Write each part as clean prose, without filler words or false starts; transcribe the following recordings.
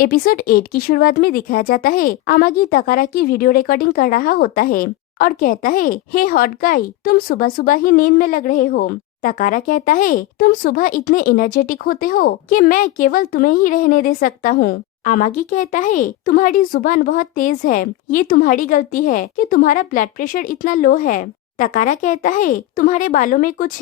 Episode 8 की शुरुआत में दिखाया जाता है अमागी तकारा की वीडियो रिकॉर्डिंग कर रहा होता है और कहता है, हे हॉट गाय, तुम सुबह सुबह ही नींद में लग रहे हो। तकारा कहता है, तुम सुबह इतने एनर्जेटिक होते हो कि मैं केवल तुम्हें ही रहने दे सकता हूँ। अमागी कहता है, तुम्हारी जुबान बहुत तेज है, ये तुम्हारी गलती है कि तुम्हारा ब्लड प्रेशर इतना लो है। तकारा कहता है, तुम्हारे बालों में कुछ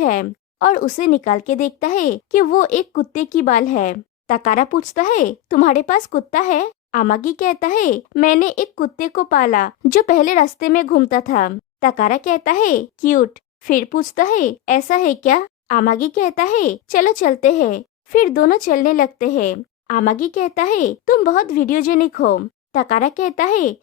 है, और उसे निकाल के देखता है कि वो एक कुत्ते की बाल है। तकारा पूछता है, तुम्हारे पास कुत्ता है? अमागी कहता है, मैंने एक कुत्ते को पाला जो पहले रास्ते में घूमता था। तकारा कहता है, क्यूट। फिर पूछता है, ऐसा है क्या? अमागी कहता है, चलो चलते हैं। फिर दोनों चलने लगते हैं। अमागी कहता है, तुम बहुत वीडियोजेनिक हो। तकारा कहता है,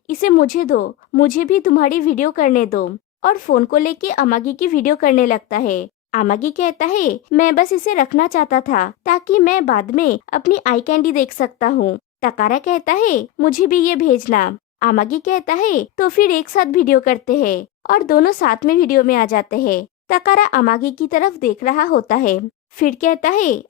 इसे मुझे दो, मुझे भी तुम्हारी वीडियो करने दो। और फोन को लेके अमागी की वीडियो करने लगता है। अमागी कहता है, मैं बस इसे रखना चाहता था ताकि मैं बाद में अपनी आई कैंडी देख सकता हूँ। तकारा कहता है, मुझे भी ये भेजना। अमागी कहता है, तो फिर एक साथ वीडियो करते हैं, और दोनों साथ में वीडियो में आ जाते हैं। तकारा अमागी की तरफ देख रहा होता है। फिर कहता है,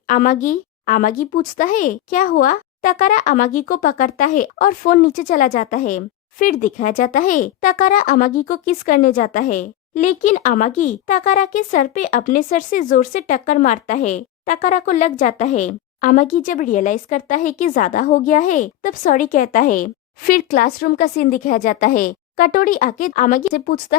अमागी। अमागी पूछता है, क्या हुआ? तकारा अमागी को पकड़ता है और फोन नीचे चला जाता है। फिर दिखाया जाता है तकारा अमागी को किस करने जाता है, लेकिन अमागी तकारा के सर पे अपने सर से जोर से टक्कर मारता है। तकारा को लग जाता है। अमागी जब रियलाइज करता है कि ज्यादा हो गया है, तब सॉरी कहता है। फिर क्लासरूम का सीन दिखाया जाता है। कटोरी आके अमागी से पूछता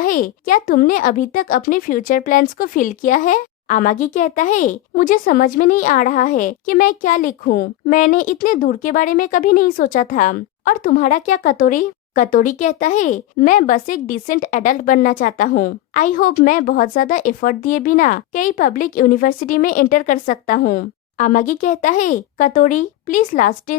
है, क्या तुमने अभी तक अपने फ्यूचर प्लान्स को फिल किया है? अमागी कहता है, मुझे समझ में नहीं आ रहा है कि मैं क्या लिखूं। मैंने इतने दूर के बारे में कभी नहीं सोचा था। और तुम्हारा क्या कटोरी? कटोरी कहता है, मैं बस एक डिसेंट एडल्ट बनना चाहता हूँ। आई होप मैं बहुत ज्यादा एफर्ट दिए बिना कई पब्लिक यूनिवर्सिटी में एंटर कर सकता हूँ। अमागी कहता है, कटोरी प्लीज लास्ट डे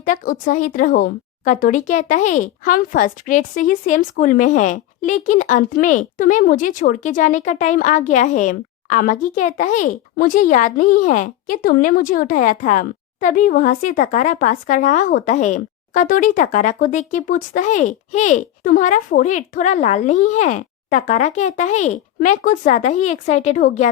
तक उत्साहित रहो। कटोरी कहता है, हम फर्स्ट ग्रेड से ही सेम स्कूल में हैं, लेकिन अंत में तुम्हें मुझे छोड़ के जाने का टाइम आ गया है। अमागी कहता है, मुझे याद नहीं है कि तुमने मुझे उठाया था। तभी वहाँ से तकारा पास कर रहा होता है। कटोरी तकारा को देख के पूछता है, हे, तुम्हारा फोरहेड थोड़ा लाल नहीं है? तकारा कहता है, मैं कुछ ज्यादा ही एक्साइटेड हो गया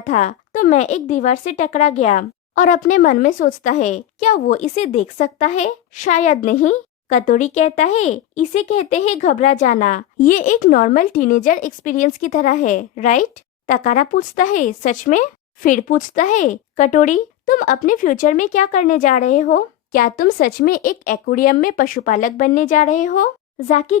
था, तो मैं एक दीवार से टकरा गया। और अपने मन में सोचता है, क्या वो इसे देख सकता है? शायद नहीं। कटोरी कहता है, इसे कहते हैं घबरा जाना। ये एक नॉर्मल टीनेजर एक्सपीरियंस की तरह है, राइट? तकारा पूछता है, सच में? फिर पूछता है, कटोरी तुम अपने फ्यूचर में क्या करने जा रहे हो? क्या तुम सच में एक एक्वेरियम में पशुपालक बनने जा रहे हो? जाकी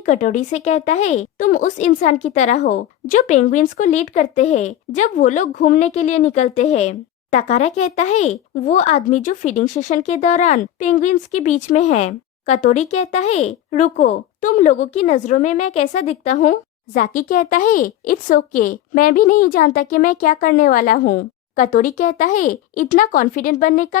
कटोरी से कहता है, तुम उस इंसान की तरह हो जो पेंगुइन्स को लीड करते हैं जब वो लोग घूमने के लिए निकलते हैं। तकारा कहता है, वो आदमी जो फीडिंग सेशन के दौरान पेंगुइन्स के बीच में है। कटोरी कहता है, रुको, तुम लोगों की नजरों में मैं कैसा दिखता हूँ? जाकी कहता है, इट्स ओके, मैं भी नहीं जानता कि मैं क्या करने वाला हूँ। कटोरी कहता है, इतना कॉन्फिडेंट बनने का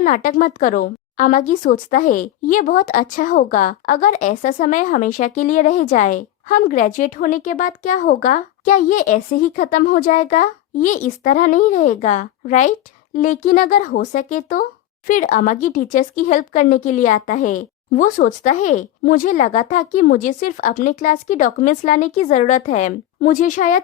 नाटक मत करो। अमागी सोचता है, ये बहुत अच्छा होगा अगर ऐसा समय हमेशा के लिए रह जाए। हम ग्रेजुएट होने के बाद क्या होगा? क्या ये ऐसे ही खत्म हो जाएगा? ये इस तरह नहीं रहेगा, राइट? लेकिन अगर हो सके तो? फिर अमागी टीचर्स की हेल्प करने के लिए आता है। वो सोचता है, मुझे लगा था कि मुझे सिर्फ अपने क्लास की डॉक्यूमेंट्स लाने की जरूरत है, मुझे शायद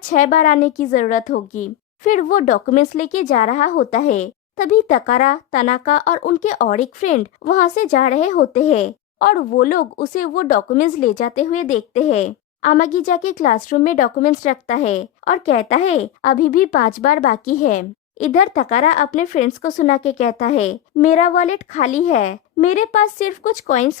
6 बार आने की जरूरत होगी। फिर वो डॉक्यूमेंट्स लेके जा रहा होता है। तभी तकारा, तनाका और उनके और एक फ्रेंड वहाँ से जा रहे होते हैं, और वो लोग उसे वो डॉक्यूमेंट्स ले जाते हुए देखते हैं। अमागी जाके क्लासरूम में डॉक्यूमेंट्स रखता है और कहता है, अभी भी 5 बार बाकी है। इधर तकारा अपने फ्रेंड्स को सुना के कहता है, मेरा वॉलेट खाली है, मेरे पास सिर्फ कुछ कॉइन्स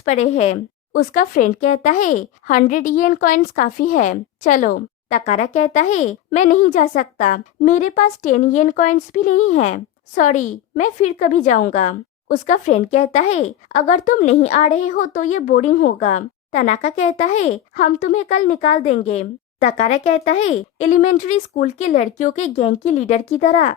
पड़े हैं। उसका फ्रेंड कहता है, 100 येन कॉइन्स काफी है, चलो। तकारा कहता है, मैं नहीं जा सकता, मेरे पास 10 येन कॉइन्स भी नहीं है, सॉरी, मैं फिर कभी जाऊंगा। उसका फ्रेंड कहता है, अगर तुम नहीं आ रहे हो तो ये बोरिंग होगा। तनाका कहता है, हम तुम्हें कल निकाल देंगे। तकारा कहता है, एलिमेंट्री स्कूल के लड़कियों के गैंग की लीडर की तरह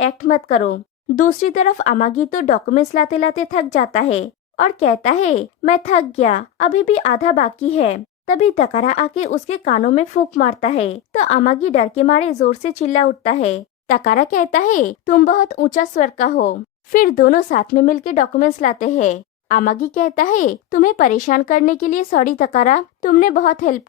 एक्ट मत करो। दूसरी तरफ अमागी तो डॉक्यूमेंट्स लाते लाते थक जाता है और कहता है, मैं थक गया, अभी भी आधा बाकी है। तभी तकारा आके उसके कानों में फूंक मारता है, तो अमागी डर के मारे जोर से चिल्ला उठता है। तकारा कहता है, तुम बहुत ऊंचा स्वर का हो। फिर दोनों साथ में मिलकर डॉक्यूमेंट्स लाते हैं। अमागी कहता है, तुम्हें परेशान करने के लिए सॉरी तकारा, तुमने बहुत हेल्प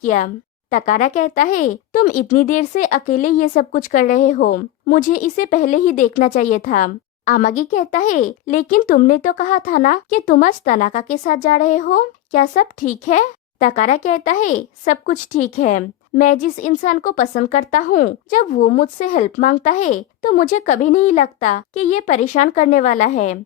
किया। तकारा कहता है, तुम इतनी देर से अकेले ये सब कुछ कर रहे हो, मुझे इसे पहले ही देखना चाहिए था। आमागी कहता है, लेकिन तुमने तो कहा था ना कि तुम आज तनाका के साथ जा रहे हो, क्या सब ठीक है? तकारा कहता है, सब कुछ ठीक है। मैं जिस इंसान को पसंद करता हूँ, जब वो मुझसे हेल्प मांगता है तो मुझे कभी नहीं लगता कि ये परेशान करने वाला है।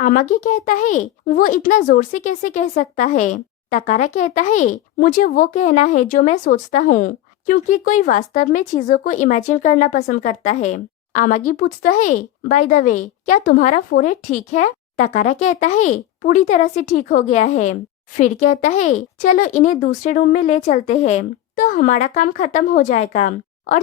आमागी कहता है, वो इतना जोर से कैसे कह सकता है? तकारा कहता है, मुझे वो कहना है जो मैं सोचता हूँ, क्योंकि कोई वास्तव में चीजों को इमेजिन करना पसंद करता है। आमागी पूछता है, बाय द वे, क्या तुम्हारा फोरहेड ठीक है? तकारा कहता है, पूरी तरह से ठीक हो गया है। फिर कहता है, चलो इन्हें दूसरे रूम में ले चलते हैं, तो हमारा काम खत्म हो जाएगा, और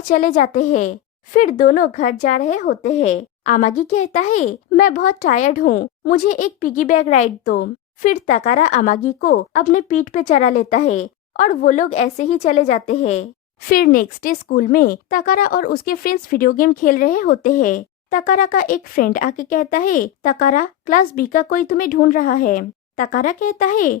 चले जाते हैं। फिर दोनों घर जा रहे होते हैं। आमागी कहता है, मैं बहुत टायर्ड हूँ, मुझे एक पिगी बैग राइड दो। फिर तकारा आमागी को अपने पीठ पे चढ़ा लेता है और वो लोग ऐसे ही चले जाते हैं। फिर नेक्स्ट डे स्कूल में तकारा और उसके फ्रेंड्स वीडियो गेम खेल रहे होते हैं। तकारा का एक फ्रेंड आके कहता है, तकारा, क्लास बी का कोई तुम्हें ढूंढ रहा है। तकारा कहता है,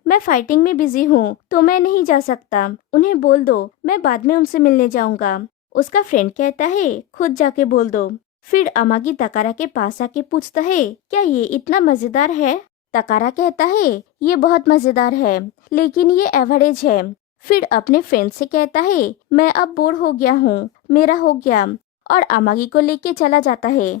मैं फाइटिंग में बिजी हूँ तो मैं नहीं जा सकता, उन्हें बोल दो, मैं बाद में उनसे मिलने जाऊंगा। उसका फ्रेंड कहता है, खुद जाके बोल दो। फिर अमागी तकारा के पास आके पूछता है, क्या ये इतना मजेदार है? तकारा कहता है, ये बहुत मजेदार है, लेकिन ये एवरेज है। फिर अपने फ्रेंड से कहता है, मैं अब बोर हो गया हूँ, मेरा हो गया, और अमागी को लेके चला जाता है।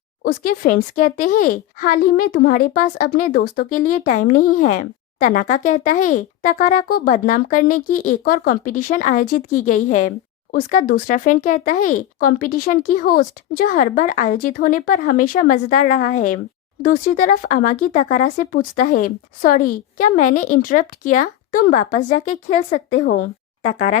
उसके फ्रेंड्स कहते हैं, हाल ही में तुम्हारे पास अपने दोस्तों के लिए टाइम नहीं है। तनाका कहता है, तकारा को बदनाम करने की एक और कंपटीशन आयोजित की गई है। उसका दूसरा फ्रेंड कहता है, कंपटीशन की होस्ट जो हर बार आयोजित होने पर हमेशा मजेदार रहा है। दूसरी तरफ अमागी तकारा से पूछता है, सॉरी, क्या मैंने इंटरप्ट किया? तुम वापस जाके खेल सकते हो। तकारा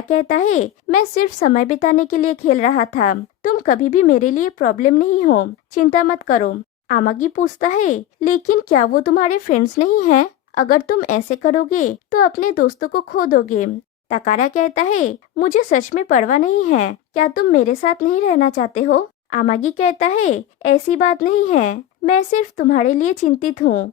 कहता है, मैं सिर्फ समय बिताने के लिए खेल रहा था, तुम कभी भी मेरे लिए प्रॉब्लम नहीं हो, चिंता मत करो। आमागी पूछता है, लेकिन क्या वो तुम्हारे फ्रेंड्स नहीं हैं? अगर तुम ऐसे करोगे तो अपने दोस्तों को खो दोगे। तकारा कहता है, मुझे सच में परवाह नहीं है, क्या तुम मेरे साथ नहीं रहना चाहते हो? आमागी कहता है, ऐसी बात नहीं है, मैं सिर्फ तुम्हारे लिए चिंतित हूँ।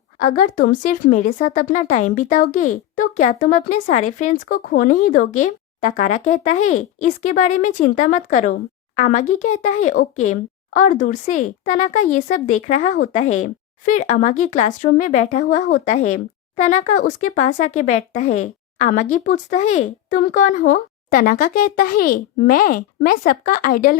अगर तुम सिर्फ मेरे साथ अपना टाइम बिताओगे तो क्या तुम अपने सारे फ्रेंड्स को खो नहीं दोगे? तकारा कहता है, इसके बारे में चिंता मत करो। आमागी कहता है, ओके, और दूर से तनाका ये सब देख रहा होता है। फिर अमागी क्लासरूम में बैठा हुआ होता है। तनाका उसके पास आके बैठता है। आमागी पूछता है, तुम कौन हो? तनाका कहता है, मैं सबका आइडल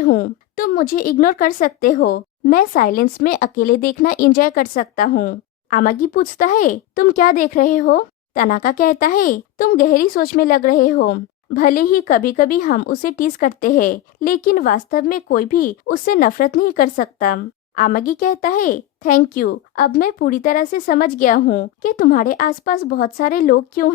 हूँ, तुम मुझे इग्नोर कर सकते हो, मैं साइलेंस में अकेले देखना एंजॉय कर सकता हूँ। आमागी पूछता है, तुम क्या देख रहे हो? तनाका कहता है, तुम गहरी सोच में लग रहे हो। भले ही कभी कभी हम उसे टीज करते हैं, लेकिन वास्तव में कोई भी उससे नफरत नहीं कर सकता। आमागी कहता है, थैंक यू, अब मैं पूरी तरह से समझ गया हूँ कि तुम्हारे आसपास बहुत सारे लोग क्यों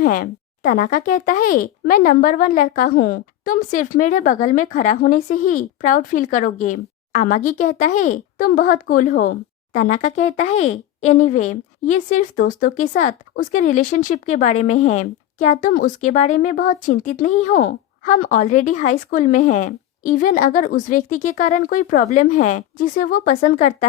हैं। तनाका कहता है, मैं नंबर 1 लड़का हूँ, तुम सिर्फ मेरे बगल में खड़ा होने से ही प्राउड फील करोगे। आमागी कहता है, तुम बहुत कूल हो। तनाका कहता है, एनीवे, ये सिर्फ दोस्तों के साथ उसके रिलेशनशिप के बारे में है, क्या तुम उसके बारे में बहुत चिंतित नहीं हो? हम ऑलरेडी हाई स्कूल में हैं। इवन अगर उस व्यक्ति के कारण कोई प्रॉब्लम है जिसे वो पसंद करता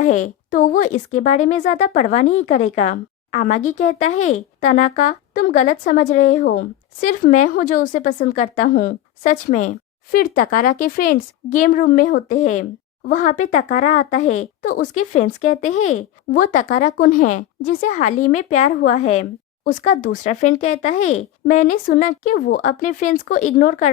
है तो वो इसके बारे में ज्यादा परवाह नहीं करेगा। आमागी कहता है, तनाका, तुम गलत समझ रहे हो, सिर्फ मैं हूँ जो उसे पसंद करता हूँ, सच में। फिर तकारा के फ्रेंड्स गेम रूम में होते हैं। वहाँ पे तकारा आता है तो उसके फ्रेंड्स कहते हैं, वो तकारा कुन है जिसे हाल ही में प्यार हुआ है। उसका दूसरा फ्रेंड कहता है, मैंने सुना कि वो अपने फ्रेंड्स को इग्नोर कर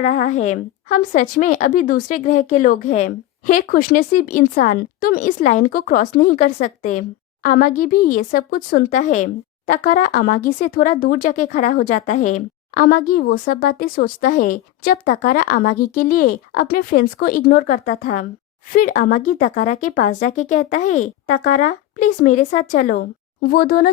रहा है, हम सच में अभी दूसरे ग्रह के लोग हैं। हे खुशनसीब इंसान, तुम इस लाइन को क्रॉस नहीं कर सकते। आमागी भी ये सब कुछ सुनता है। तकारा आमागी से थोड़ा दूर जाके खड़ा हो जाता है। आमागी वो सब बातें सोचता है जब तकारा आमागी के लिए अपने फ्रेंड्स को इग्नोर करता था। फिर आमागी तकारा के पास जाके कहता है, तकारा, प्लीज मेरे साथ चलो। वो दोनों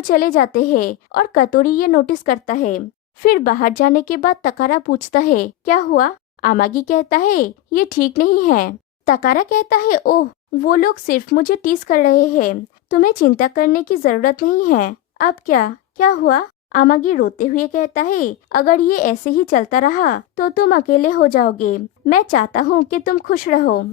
चले जाते हैं और कतोरी ये नोटिस करता है। फिर बाहर जाने के बाद तकारा पूछता है, क्या हुआ? आमागी कहता है, ये ठीक नहीं है। तकारा कहता है, ओह, वो लोग सिर्फ मुझे टीज कर रहे हैं, तुम्हें चिंता करने की जरूरत नहीं है। अब क्या हुआ? आमागी रोते हुए कहता है, अगर ये ऐसे ही चलता रहा तो तुम अकेले हो जाओगे। मैं चाहता हूँ कि तुम खुश रहो,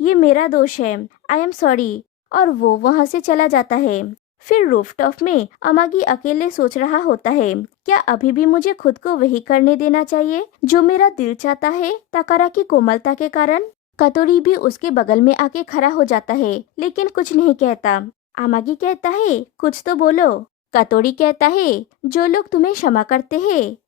ये मेरा दोष है, आई एम सॉरी। और वो वहाँ से चला जाता है। फिर रूफटॉप में आमागी अकेले सोच रहा होता है, क्या अभी भी मुझे खुद को वही करने देना चाहिए जो मेरा दिल चाहता है? तकारा की कोमलता के कारण कतोरी भी उसके बगल में आके खड़ा हो जाता है, लेकिन कुछ नहीं कहता। आमागी कहता है कुछ तो बोलो। कतोरी कहता है जो लोग तुम्हें क्षमा करते हैं,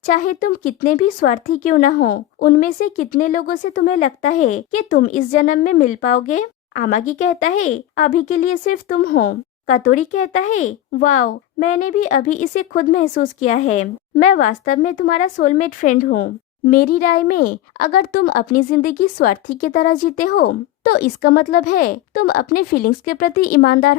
चाहे तुम कितने भी स्वार्थी क्यों न हो, उनमें से कितने लोगों से तुम्हें लगता है कि तुम इस जन्म में मिल पाओगे। आमागी कहता है अभी के लिए सिर्फ तुम हो। कतोरी कहता है वाओ, मैंने भी अभी इसे खुद महसूस किया है। मैं वास्तव में तुम्हारा सोलमेट फ्रेंड हूँ। मेरी राय में अगर तुम अपनी जिंदगी स्वार्थी की तरह जीते हो तो इसका मतलब है तुम अपने फीलिंग्स के प्रति ईमानदार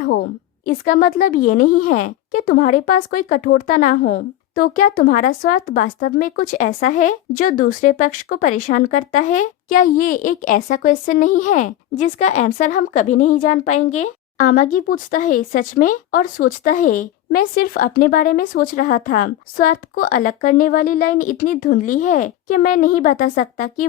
हो। इसका मतलब ये नहीं है कि तुम्हारे पास कोई कठोरता ना हो। तो क्या तुम्हारा स्वार्थ वास्तव में कुछ ऐसा है जो दूसरे पक्ष को परेशान करता है? क्या ये एक ऐसा क्वेश्चन नहीं है जिसका आंसर हम कभी नहीं जान पाएंगे? आमागी पूछता है सच में, और सोचता है मैं सिर्फ अपने बारे में सोच रहा था। स्वार्थ को अलग करने वाली लाइन इतनी धुंधली है कि मैं नहीं बता सकता कि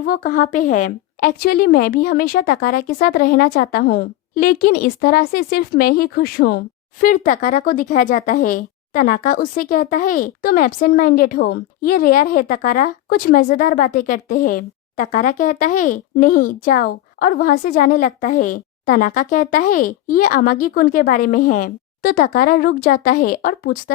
वो कहाँ पे है। एक्चुअली मैं भी हमेशा तकारा के साथ रहना चाहता हूँ, लेकिन इस तरह से सिर्फ मैं ही खुश हूँ। फिर तकारा को दिखाया जाता है। तनाका उससे कहता है तुम एब्सेंट माइंडेड हो, ये रेयर है तकारा, कुछ मजेदार बातें करते हैं। तकारा कहता है नहीं जाओ, और वहाँ से जाने लगता है। तनाका कहता है ये आमागी कुन के बारे में है। तो तकारा रुक जाता है और पूछता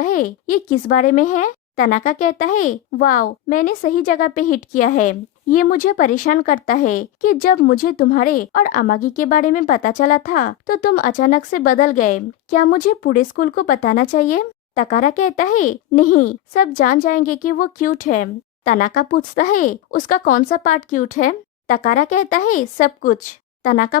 है ये किस बारे में है? तनाका कहता है वाओ, मैंने सही जगह पे हिट किया है। ये मुझे परेशान करता है कि जब मुझे तुम्हारे और आमागी के बारे में पता चला था तो तुम अचानक से बदल गए। क्या मुझे पूरे स्कूल को बताना चाहिए? तकारा कहता है नहीं, सब जान जाएंगे कि वो क्यूट है। तनाका पूछता है उसका कौन सा पार्ट क्यूट है? तकारा कहता है सब कुछ। तनाका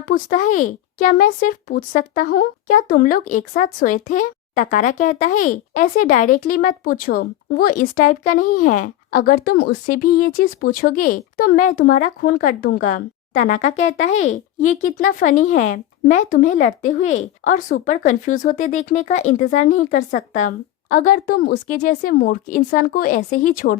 पूछता है क्या मैं सिर्फ पूछ सकता हूँ, क्या तुम लोग एक साथ सोए थे? तकारा कहता है ऐसे डायरेक्टली मत पूछो, वो इस टाइप का नहीं है। अगर तुम उससे भी ये चीज पूछोगे तो मैं तुम्हारा खून कर दूंगा। तनाका कहता है ये कितना फनी है, मैं तुम्हें लड़ते हुए और सुपर कंफ्यूज होते देखने का इंतजार नहीं कर सकता। अगर तुम उसके जैसे मूर्ख इंसान को ऐसे ही छोड़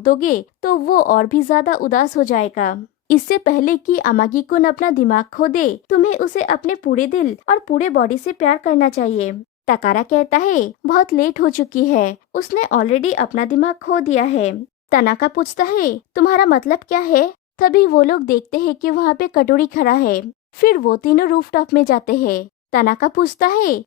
दोगे तो वो और भी ज्यादा उदास हो जाएगा। इससे पहले कि आमागी कुन अपना दिमाग खो दे, तुम्हें उसे अपने पूरे दिल और पूरे बॉडी से प्यार करना चाहिए। तकारा कहता है बहुत लेट हो चुकी है, उसने ऑलरेडी अपना दिमाग खो दिया है। तनाका पूछता है तुम्हारा मतलब क्या है? तभी वो लोग देखते हैं कि वहाँ पे कटोरी खड़ा है। फिर वो तीनों रूफटॉप में जाते हैं। तनाका पूछता है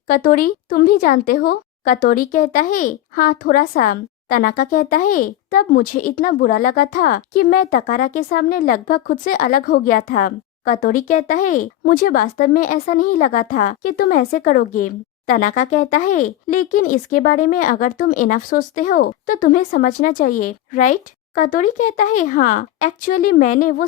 कटोरी तुम भी जानते हो? कटोरी कहता है हाँ थोड़ा सा। तनाका कहता है तब मुझे इतना बुरा लगा था कि मैं तकारा के सामने लगभग खुद से अलग हो गया था। कटोरी कहता है मुझे वास्तव में ऐसा नहीं लगा था कि तुम ऐसे करोगे। तनाका कहता है लेकिन इसके बारे में अगर तुम इनफ सोचते हो तो तुम्हें समझना चाहिए, राइट? कटोरी कहता है हाँ, एक्चुअली मैंने वो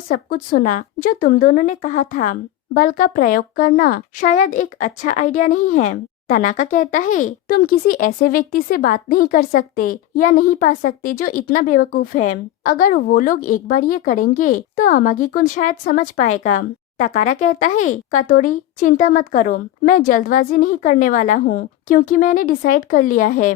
सब कुछ सुना जो तुम दोनों ने कहा था। बल का प्रयोग करना शायद एक अच्छा आइडिया नहीं है। तनाका कहता है तुम किसी ऐसे व्यक्ति से बात नहीं कर सकते या नहीं पा सकते जो इतना बेवकूफ है। अगर वो लोग एक बार ये करेंगे तो आमागी कुन शायद समझ पाएगा। तकारा कहता है कटोरी चिंता मत करो, मैं जल्दबाजी नहीं करने वाला हूँ क्योंकि मैंने डिसाइड कर लिया है,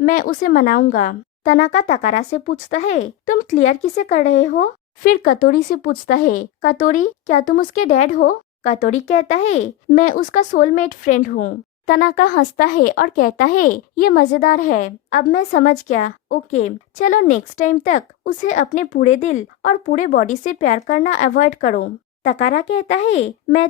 मैं उसे मनाऊंगा। तनाका तकारा से पूछता है तुम क्लियर किसे कर रहे हो? फिर कटोरी से पूछता है कटोरी क्या तुम उसके डैड हो? कटोरी कहता है मैं उसका सोलमेट फ्रेंड हूँ। तनाका हंसता है और कहता है ये मजेदार है, अब मैं समझ गया। ओके चलो नेक्स्ट टाइम तक उसे अपने पूरे दिल और पूरे बॉडी से प्यार करना अवॉइड करो। तकारा कहता है मैं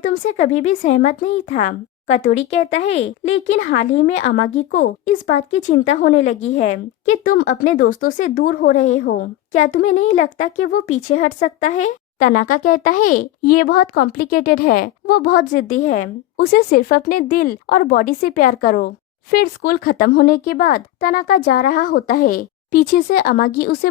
तुमसे कभी भी सहमत नहीं था। कटोरी कहता है लेकिन हाल ही में आमागी को इस बात की चिंता होने लगी है कि तुम अपने दोस्तों से दूर हो रहे हो। क्या तुम्हें नहीं लगता कि वो पीछे हट सकता है? तनाका कहता है ये बहुत कॉम्प्लिकेटेड है, वो बहुत जिद्दी है, उसे सिर्फ अपने दिल और बॉडी से प्यार करो। फिर स्कूल खत्म होने के बाद तनाका जा रहा होता है। पीछे से आमागी उसे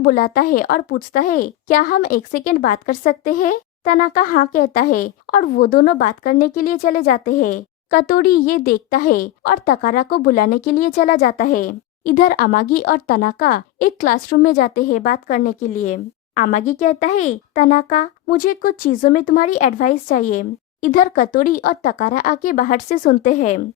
बुलाता है और पूछता है क्या हम एक सेकेंड बात कर सकते हैं? तनाका हाँ कहता है और वो दोनों बात करने के लिए चले जाते हैं। कटोरी ये देखता है और तकारा को बुलाने के लिए चला जाता है। इधर आमागी और तनाका एक क्लासरूम में जाते हैं बात करने के लिए। आमागी कहता है तनाका मुझे कुछ चीजों में तुम्हारी एडवाइस चाहिए। इधर कटोरी और तकारा आके बाहर से सुनते हैं।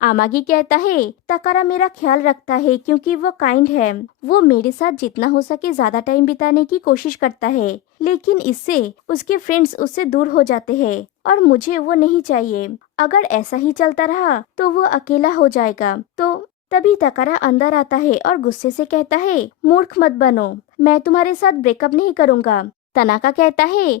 आमागी कहता है तकारा मेरा ख्याल रखता है क्योंकि वो काइंड है, वो मेरे साथ जितना हो सके ज्यादा टाइम बिताने की कोशिश करता है, लेकिन इससे उसके फ्रेंड्स उससे दूर हो जाते हैं और मुझे वो नहीं चाहिए। अगर ऐसा ही चलता रहा तो वो अकेला हो जाएगा। तो तभी तकारा अंदर आता है और गुस्से से कहता है मूर्ख मत बनो, मैं तुम्हारे साथ ब्रेकअप नहीं करूँगा। तनाका कहता है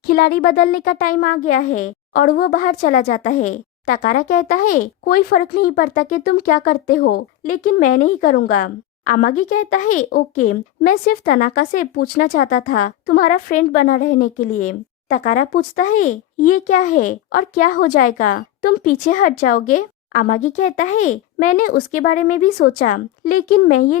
खिलाड़ी बदलने का टाइम आ गया है और वो बाहर चला जाता है। तकारा कहता है कोई फर्क नहीं पड़ता कि तुम क्या करते हो, लेकिन मैं नहीं करूँगा। अमागी कहता है ओके, मैं सिर्फ तनाका से पूछना चाहता था तुम्हारा फ्रेंड बना रहने के लिए। तकारा पूछता है ये क्या है और क्या हो जाएगा, तुम पीछे हट जाओगे। अमागी कहता है मैंने उसके बारे में भी सोचा, लेकिन मैं ये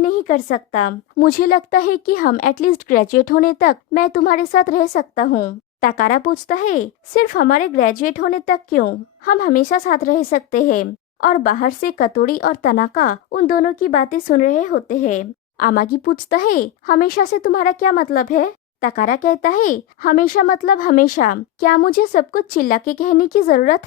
नहीं कर सकता। मुझे लगता है कि हम एटलीस्ट ग्रेजुएट होने तक मैं तुम्हारे साथ रह सकता हूँ। तकारा पूछता है सिर्फ हमारे ग्रेजुएट होने तक क्यों, हम हमेशा साथ रह सकते हैं। और बाहर से कतोड़ी और तनाका उन दोनों की बातें सुन रहे होते हैं। अमागी पूछता है हमेशा से तुम्हारा क्या मतलब है। तकारा कहता है हमेशा मतलब हमेशा, क्या मुझे सब कुछ चिल्ला के कहने की जरूरत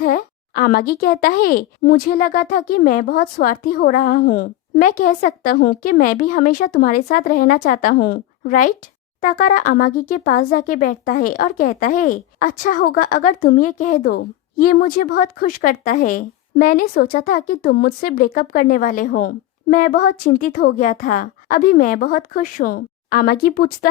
है। अमागी कहता है मुझे लगा था कि मैं बहुत स्वार्थी हो रहा हूँ, मैं कह सकता हूँ कि मैं भी हमेशा तुम्हारे साथ रहना चाहता हूँ, राइट। तकारा अमागी के पास जाके बैठता है और कहता है अच्छा होगा अगर तुम ये कह दो, ये मुझे बहुत खुश करता है। मैंने सोचा था कि तुम मुझसे ब्रेकअप करने वाले हो, मैं बहुत चिंतित हो गया था, अभी मैं बहुत खुश हूँ। अमागी पूछता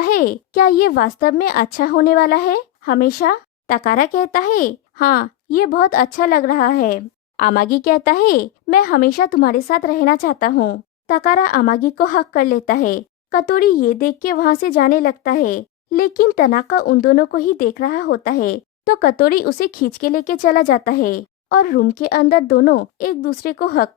है क्या ये वास्तव में अच्छा होने वाला है हमेशा। तकारा कहता है हाँ, ये बहुत अच्छा लग रहा है। अमागी कहता है मैं हमेशा तुम्हारे साथ रहना चाहता हूँ। तकारा अमागी को हक कर लेता है। कतोरी ये देख के वहाँ से जाने लगता है, लेकिन तनाका उन दोनों को ही देख रहा होता है, तो कतोरी उसे खींच के लेके चला जाता है और रूम के अंदर दोनों एक दूसरे को हक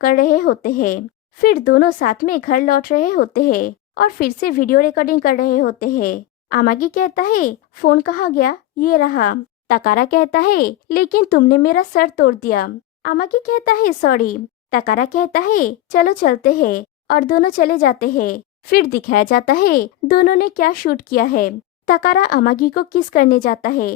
कर रहे होते हैं। फिर दोनों साथ में घर लौट रहे होते हैं और फिर से वीडियो रिकॉर्डिंग कर रहे होते हैं। अमागी कहता है फोन कहाँ गया, ये रहा। तकारा कहता है लेकिन तुमने मेरा सर तोड़ दिया। अमागी कहता है सॉरी। तकारा कहता है चलो चलते हैं, और दोनों चले जाते हैं। फिर दिखाया जाता है दोनों ने क्या शूट किया है। तकारा अमागी को किस करने जाता है,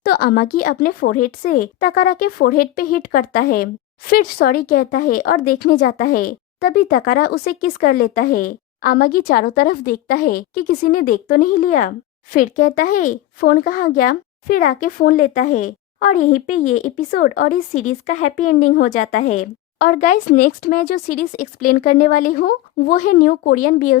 तो अमागी अपने फोरहेड से तकारा के फोरहेड पे हिट करता है। फिर सॉरी कहता है और देखने जाता है, तभी तकारा उसे किस कर लेता है। अमागी चारों तरफ देखता है कि किसी ने देख तो नहीं लिया। फिर कहता है फोन कहाँ गया, फिर आके फोन लेता है, और यहीं पे ये एपिसोड और इस सीरीज का हैप्पी एंडिंग हो जाता है। और गाइस नेक्स्ट मैं जो सीरीज एक्सप्लेन करने वाली हूँ वो है new Korean BL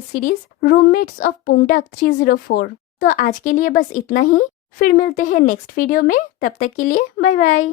series roommates of Poongduck 304। तो आज के लिए बस इतना ही, फिर मिलते हैं नेक्स्ट वीडियो में, तब तक के लिए बाय बाय।